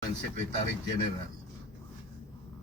and Secretary General.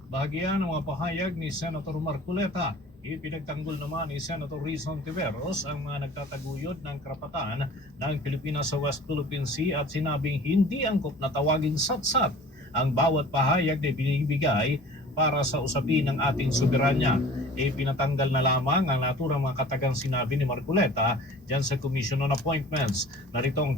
Bahagyan ng mga pahayag ni Senator Marcoleta. Ipinagtanggol naman ni Senator Rizon Tiveros ang mga nagtataguyod ng karapatan ng Pilipinas sa West Philippine Sea at sinabing hindi angkop na tawaging satsat ang bawat pahayag na binibigay para sa usapin ng ating soberanya. Pinatanggal na lamang ang naturang mga katagang sinabi ni Marcoleta dyan sa Commission on Appointments. Narito ang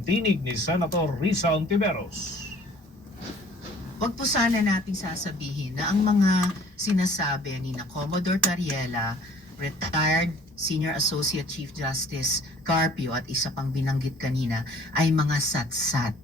tinig ni Senator Rizon Tiveros. Huwag po sana nating sasabihin na ang mga sinasabi ni na Commodore Tariela, retired Senior Associate Chief Justice Carpio at isa pang binanggit kanina ay mga satsat.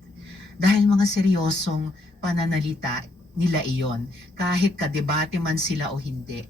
Dahil mga seryosong pananalita nila iyon, kahit kadebate man sila o hindi.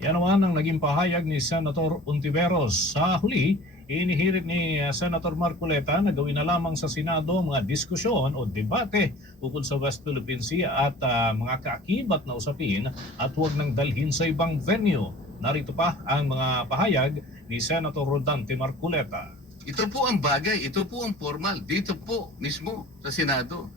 Yan naman ang naging pahayag ni Senator Ontiveros. Sa huli, inihirit ni Senator Marcoleta na gawin na lamang sa Senado mga diskusyon o debate ukol sa West Philippine Sea at mga kaakibat na usapin at huwag nang dalhin sa ibang venue. Narito pa ang mga pahayag ni Senator Rodante Marcoleta. Ito po ang bagay, ito po ang formal. Dito po mismo sa Senado.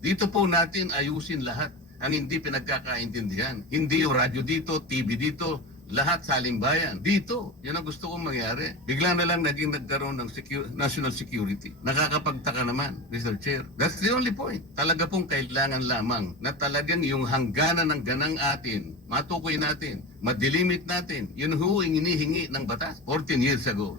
Dito po natin ayusin lahat ang hindi pinagkakaintindihan. Hindi yung radyo dito, TV dito, lahat sa bayan. Dito, yun ang gusto kong mangyari. Bigla na lang nagkaroon ng national security. Nakakapagtaka naman, Mr. Chair. That's the only point. Talaga pong kailangan lamang na talagang yung hangganan ng ganang atin, matukoy natin, madilimit natin. Yun ho ang inihingi ng batas 14 years ago.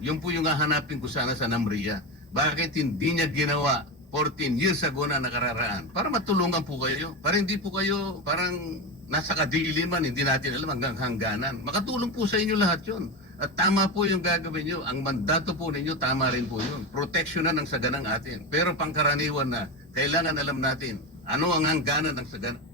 Yun po yung hahanapin ko sana sa NAMRIA. Bakit hindi niya ginawa 14 years ago na nakararaan? Para matulungan po kayo. Para hindi po kayo parang nasa kadiliman, hindi natin alam hanggang hangganan. Makatulong po sa inyo lahat yun. At tama po yung gagawin nyo. Ang mandato po ninyo, tama rin po yun. Proteksyonan ng saganang atin. Pero pangkaraniwan na, kailangan alam natin ano ang hangganan ng saganang.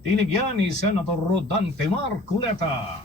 Tinig yan ni Senator Rodante Marcoleta.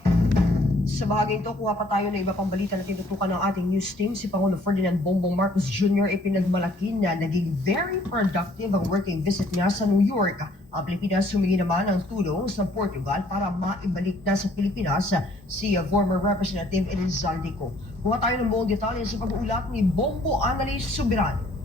Sa bahaging ito, kuha pa tayo ng iba pang balita na tinutukan ng ating news team. Si Pangulo Ferdinand Bongbong Marcos Jr. ay pinagmalaki na naging very productive ang working visit niya sa New York. Ang Pilipinas humingi naman ng tulong sa Portugal para maibalik na sa Pilipinas si former Representative Elizalde Co. Kuha tayo ng buong detalye sa pag-uulat ni Bombo Annalise Subirano.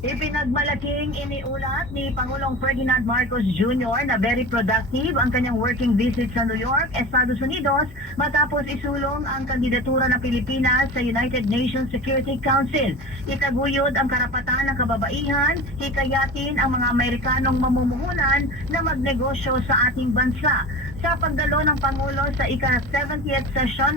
Ipinagmalaking iniulat ni Pangulong Ferdinand Marcos Jr. na very productive ang kanyang working visit sa New York, Estados Unidos matapos isulong ang kandidatura ng Pilipinas sa United Nations Security Council. Itaguyod ang karapatan ng kababaihan, hikayatin ang mga Amerikanong mamumuhunan na magnegosyo sa ating bansa. Sa pagdalo ng Pangulo sa ika-70th session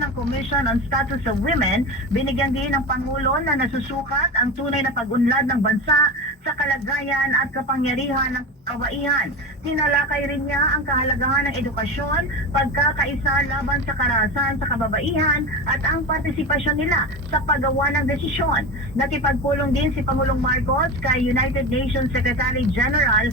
ng Commission on Status of Women, binigyan din ng Pangulo na nasusukat ang tunay na pag-unlad ng bansa sa kalagayan at kapangyarihan ng kabaihan. Tinalakay rin niya ang kahalagahan ng edukasyon, pagkakaisa laban sa karahasan sa kababaihan at ang partisipasyon nila sa paggawa ng desisyon. Nakipagpulong din si Pangulong Marcos kay United Nations Secretary General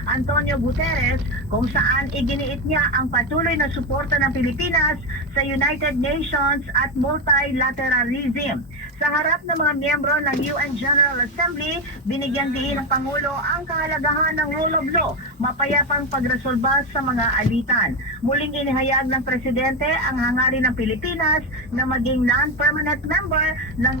Antonio Guterres kung saan iginiit niya ang patuloy na suporta ng Pilipinas sa United Nations at multilateralism. Sa harap ng mga miyembro ng UN General Assembly, binigyan din ng Pangulo ang kahalagahan ng rule of law, mapayapang pagresolba sa mga alitan. Muling inihayag ng Presidente ang hangarin ng Pilipinas na maging non-permanent member ng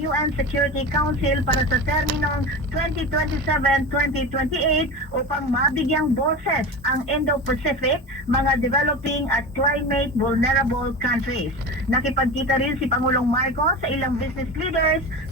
UN Security Council para sa terminong 2027-2028 upang mabigyang boses ang Indo-Pacific, mga developing at climate vulnerable countries. Nakipagkita rin si Pangulong Marcos sa ilang business leaders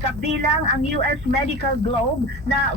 kabilang ang US Medical Globe na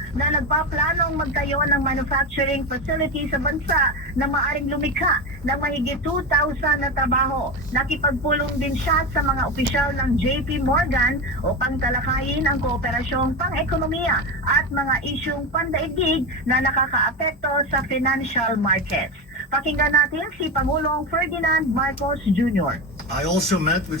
nagpaplanong magtayo ng manufacturing facility sa bansa na maaring lumikha ng mahigit 2,000 na trabaho. Nakipagpulong din siya sa mga opisyal ng JP Morgan upang talakayin ang kooperasyong pang-ekonomiya at mga isyung pandaigdig na nakakaapekto sa financial markets. Pakinggan natin si Pangulong Ferdinand Marcos Jr. I also met with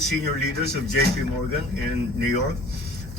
senior leaders of JP Morgan in New York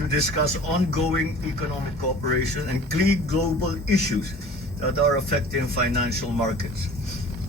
to discuss ongoing economic cooperation and key global issues that are affecting financial markets.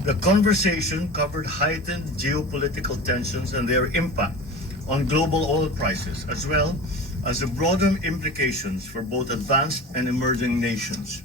The conversation covered heightened geopolitical tensions and their impact on global oil prices, as well as the broader implications for both advanced and emerging nations.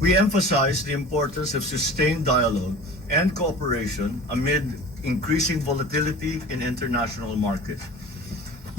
We emphasized the importance of sustained dialogue and cooperation amid increasing volatility in international markets.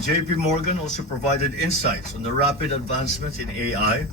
JP Morgan also provided insights on the rapid advancements in AI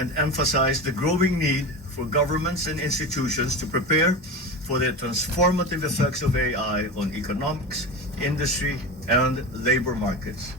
and emphasized the growing need for governments and institutions to prepare for the transformative effects of AI on economics, industry, and labor markets.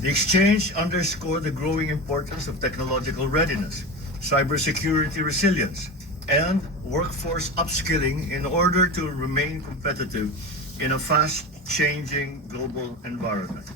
The exchange underscored the growing importance of technological readiness, cybersecurity resilience, and workforce upskilling in order to remain competitive in a fast-changing global environment.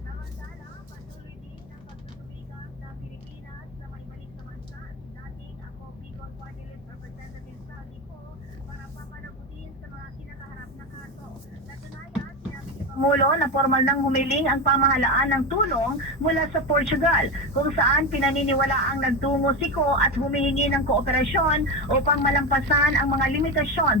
Samantala, patuloy din ang pagtutubigan ng Pilipinas na may balik sa bansa si dating ako Bicol Party List Representative Saldi Po para papanagutin sa mga kinakaharap na kaso. Natunayan, sinabi ni Pangulo na formal nang humiling ang pamahalaan ng tulong mula sa Portugal, kung saan pinaniniwala ang nagtungo si Ko at humihingi ng kooperasyon upang malampasan ang mga limitasyon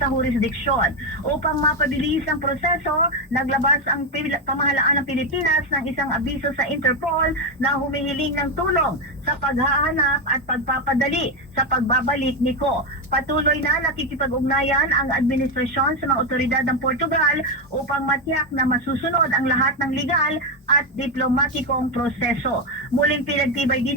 sa jurisdiksyon. Upang mapabilis ang proseso, naglabas ang pamahalaan ng Pilipinas ng isang abiso sa Interpol na humihiling ng tulong sa paghahanap at pagpapadali sa pagbabalik ni Ko. Patuloy na nakikipag-ugnayan ang administrasyon sa mga otoridad ng Portugal upang matiyak na masusunod ang lahat ng legal at diplomatikong proseso. Muling pinagtibay din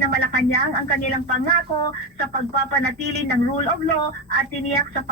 ng Malacanang ang kanilang pangako sa pagpapanatili ng rule of law at tiniyak sa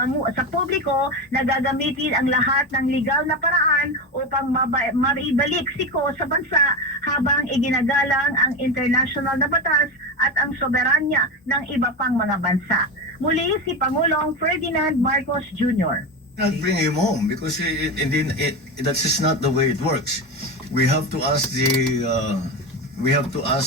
publiko na gagamitin ang lahat ng legal na paraan upang maibalik si Ko sa bansa habang iginagalang ang international na batas at ang soberanya ng iba pang mga bansa. Muli si Pangulong Ferdinand Marcos Jr. Not bring him home because that's just not the way it works. We have to ask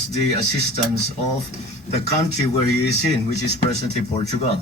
the assistance of the country where he is in, which is presently Portugal.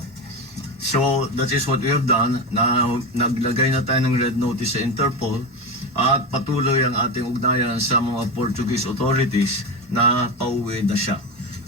So that is what we have done. Na naglagay na tayo ng red notice sa Interpol at patuloy ang ating ugnayan sa mga Portuguese authorities na pauwi na siya.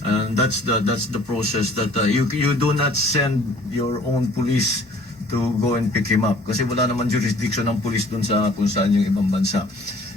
And that's the process that you do not send your own police to go and pick him up kasi wala naman jurisdiction ng police dun sa kung saan yung ibang bansa.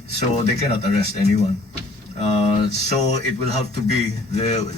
So they cannot arrest anyone. So it will have to be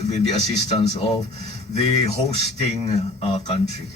with the assistance of the hosting country.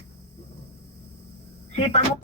Si Pangulong